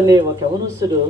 అనే ఒక యవనస్తుడు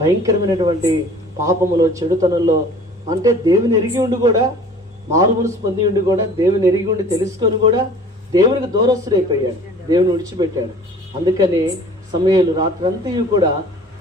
భయంకరమైనటువంటి పాపములో, చెడుతనంలో, అంటే దేవుని ఎరిగి ఉండి కూడా, మారు మనసు పొంది ఉండి కూడా, దేవుని ఎరిగి ఉండి తెలుసుకొని కూడా దేవునికి దూరస్తుడైపోయాడు, దేవుని విడిచిపెట్టాడు. అందుకని సమూయేలు రాత్రంతయు కూడా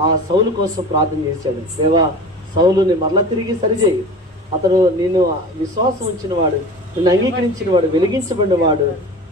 ఆ సౌలు కోసం ప్రార్థన చేశాడు. దేవా, సౌలుని మరలా తిరిగి సరిచేయి, అతడు నేను విశ్వాసం ఉంచిన వాడు, నిన్ను అంగీకరించిన వాడు, వెలిగించబడిన వాడు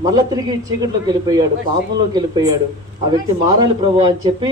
మరలా తిరిగి చీకట్లోకి వెళ్ళిపోయాడు, పాపంలోకి వెళ్ళిపోయాడు, ఆ వ్యక్తి మారాలి ప్రభు అని చెప్పి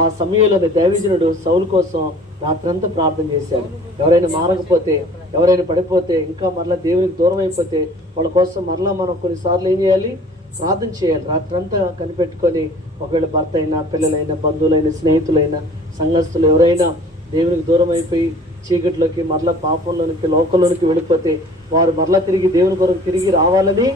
ఆ సమయంలో దైవజనుడు సౌలు కోసం రాత్రంతా ప్రార్థన చేశాడు. ఎవరైనా మారకపోతే, ఎవరైనా పడిపోతే, ఇంకా మరలా దేవునికి దూరం అయిపోతే వాళ్ళ కోసం మరలా మనం కొన్నిసార్లు ఏం చేయాలి? ప్రార్థన చేయాలి. రాత్రంతా కనిపెట్టుకొని, ఒకవేళ భర్త అయినా, పిల్లలైనా, బంధువులైనా, స్నేహితులైనా, సంఘస్థులు ఎవరైనా దేవునికి దూరం అయిపోయి చీకట్లోకి, మరలా పాపంలోనికి, లోకంలోనికి వెళ్ళిపోతే వారు మరలా తిరిగి దేవుని కొరకు తిరిగి రావాలని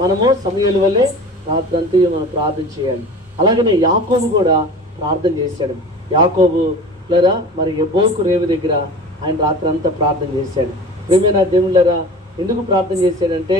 మనము సమూయేలు వల్లే రాత్రంతా మనం ప్రార్థన చేయాలి. అలాగనే యాకోబు కూడా ప్రార్థన చేశాడు. యాకోబు లేరా మరి యెబ్బోకు రేవు దగ్గర ఆయన రాత్రంతా ప్రార్థన చేశాడు. ప్రియమైన దేవుళ్ళరా, ఎందుకు ప్రార్థన చేశాడంటే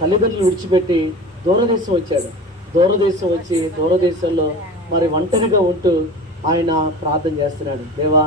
తల్లిదండ్రులు విడిచిపెట్టి దూరదేశం వచ్చాడు. దూరదేశం వచ్చి దూరదేశంలో మరి ఒంటరిగా ఉంటూ ఆయన ప్రార్థన చేస్తున్నాడు. దేవా,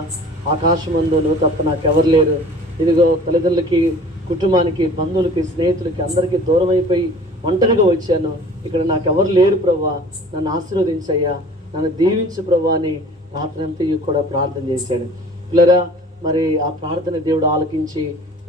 ఆకాశమందు నువ్వు తప్ప నాకెవరు లేరు, ఇదిగో తల్లిదండ్రులకి, కుటుంబానికి, బంధువులకి, స్నేహితులకి అందరికీ దూరం అయిపోయి ఒంటరిగా వచ్చాను, ఇక్కడ నాకెవరు లేరు ప్రభా, నన్ను ఆశీర్వదించయ్యా, నన్ను దీవించు ప్రభా అని రాత్రంతా కూడా ప్రార్థన చేశాడు. పిల్లరా, మరి ఆ ప్రార్థన దేవుడు ఆలకించి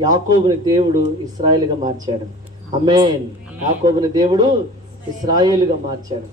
యాకోబుని దేవుడు ఇశ్రాయేలుగా మార్చాడు. ఆమేన్. యాకోబుని దేవుడు ఇశ్రాయేలుగా మార్చాడు.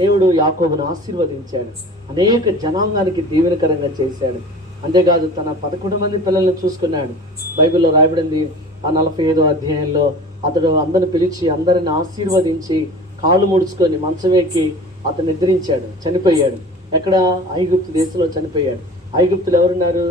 దేవుడు యాకోబును ఆశీర్వదించాడు, అనేక జనాంగానికి దీవెనకరంగా చేశాడు. అంతేకాదు తన 11 మంది పిల్లల్ని చూసుకున్నాడు. బైబిల్లో రాయబడింది ఆ 45వ అధ్యాయంలో అతడు అందరిని పిలిచి అందరిని ఆశీర్వదించి కాళ్ళు ముడుచుకొని మంచం ఎక్కి అతను నిద్రించాడు, చనిపోయాడు. ఎక్కడ? ఐగుప్తు దేశంలో చనిపోయాడు. ఐగుప్తులు ఎవరున్నారు?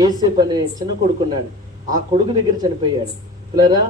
యోసేపు అనే చిన్న కొడుకున్నాడు, ఆ కొడుకు దగ్గర చనిపోయాడు. పిల్లరా,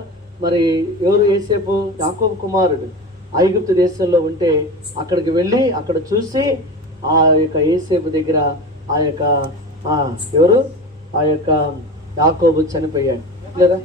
మరి ఎవరు యోసేపు? యాకోబు కుమారుడు. ఐగుప్తు దేశంలో ఉంటే అక్కడికి వెళ్ళి అక్కడ చూసి ఆ యొక్క యోసేపు దగ్గర ఆ యొక్క ఎవరు? ఆ యొక్క యాకోబు చనిపోయాడు. లేదా